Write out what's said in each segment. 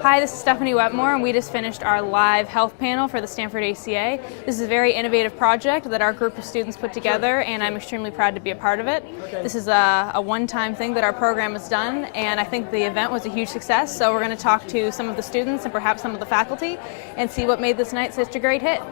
Hi, this is Stephanie Wetmore, and we just finished our live health panel for the Stanford ACA. This is a very innovative project that our group of students put together, and I'm extremely proud to be a part of it. This is a one-time thing that our program has done, and I think the event was a huge success, so we're going to talk to some of the students and perhaps some of the faculty and see what made this night such a great hit.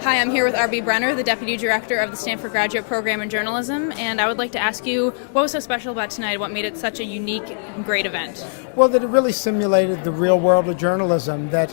Hi, I'm here with R.B. Brenner, the Deputy Director of the Stanford Graduate Program in Journalism, and I would like to ask you, what was so special about tonight? What made it such a unique and great event? Well, that it really simulated the real world of journalism, that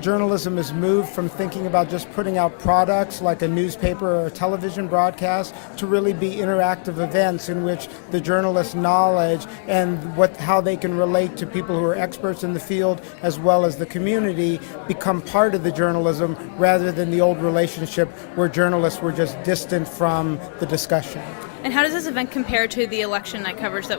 journalism has moved from thinking about just putting out products like a newspaper or a television broadcast to really be interactive events in which the journalist's knowledge and how they can relate to people who are experts in the field as well as the community become part of the journalism rather than the old relationship where journalists were just distant from the discussion. And how does this event compare to the election night coverage that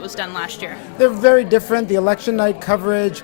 was done last year? They're very different. The election night coverage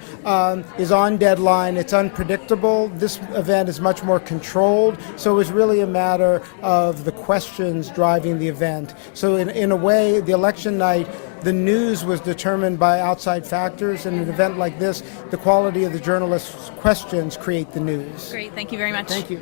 is on deadline. It's unpredictable. This event is much more controlled, so it was really a matter of the questions driving the event. So in a way, the election night, the news was determined by outside factors. In an event like this, the quality of the journalists' questions create the news. Great. Thank you very much. Thank you.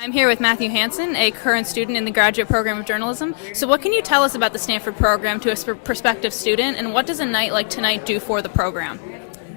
I'm here with Matthew Hansen, a current student in the Graduate Program of Journalism. So what can you tell us about the Stanford program to a prospective student, and what does a night like tonight do for the program?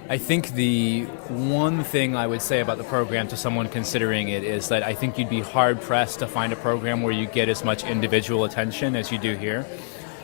I think the one thing I would say about the program to someone considering it is that I think you'd be hard-pressed to find a program where you get as much individual attention as you do here.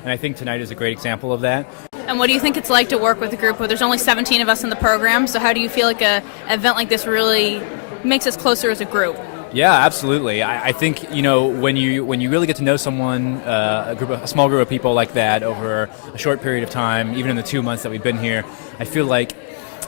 And I think tonight is a great example of that. And what do you think it's like to work with a group where there's only 17 of us in the program? So how do you feel like an event like this really makes us closer as a group? Yeah, absolutely. I think when you really get to know someone, a small group of people like that over a short period of time, even in the 2 months that we've been here, I feel like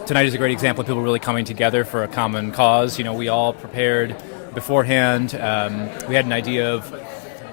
tonight is a great example of people really coming together for a common cause. We all prepared beforehand. We had an idea of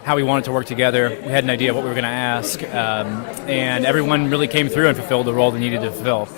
how we wanted to work together. We had an idea of what we were going to ask, and everyone really came through and fulfilled the role they needed to fulfill.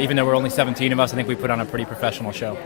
Even though we're only 17 of us, I think we put on a pretty professional show.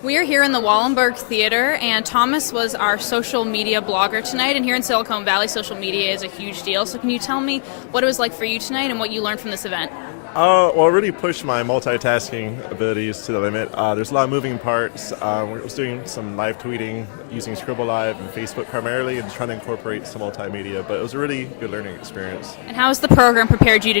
We are here in the Wallenberg Theater, and Thomas was our social media blogger tonight, and here in Silicon Valley, social media is a huge deal. So can you tell me what it was like for you tonight and what you learned from this event? Well, I really pushed my multitasking abilities to the limit. There's a lot of moving parts. I was doing some live tweeting using Scribble Live and Facebook primarily and trying to incorporate some multimedia, but it was a really good learning experience. And how has the program prepared you to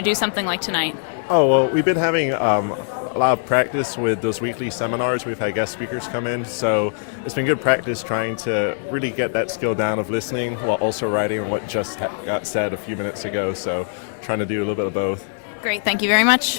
do something like tonight? Oh, well, we've been having a lot of practice with those weekly seminars. We've had guest speakers come in, so it's been good practice trying to really get that skill down of listening while also writing what just got said a few minutes ago, so trying to do a little bit of both. Great, thank you very much.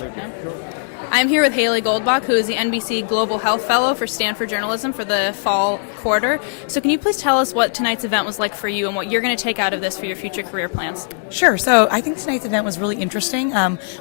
I'm here with Hayley Goldbach, who is the NBC Global Health Fellow for Stanford Journalism for the fall quarter. So can you please tell us what tonight's event was like for you and what you're going to take out of this for your future career plans? Sure. So I think tonight's event was really interesting.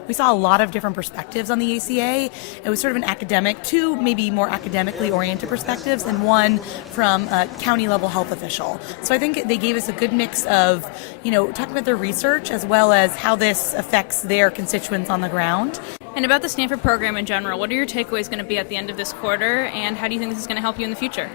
We saw a lot of different perspectives on the ACA. It was sort of an academic, two maybe more academically oriented perspectives, and one from a county level health official. So I think they gave us a good mix of, talking about their research as well as how this affects their constituents on the ground. And about the Stanford program in general, what are your takeaways going to be at the end of this quarter, and how do you think this is going to help you in the future?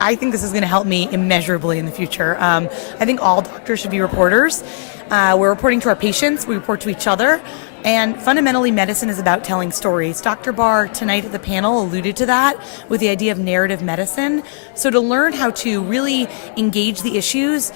I think this is going to help me immeasurably in the future. I think all doctors should be reporters. We're reporting to our patients, we report to each other, and fundamentally medicine is about telling stories. Dr. Barr tonight at the panel alluded to that with the idea of narrative medicine. So to learn how to really engage the issues,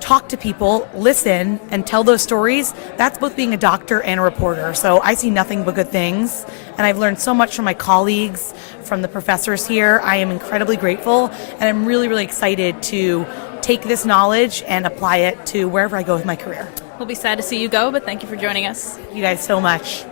talk to people, listen, and tell those stories, that's both being a doctor and a reporter. So I see nothing but good things, and I've learned so much from my colleagues, from the professors here. I am incredibly grateful, and I'm really, really excited to take this knowledge and apply it to wherever I go with my career. We'll be sad to see you go, but thank you for joining us. You guys so much.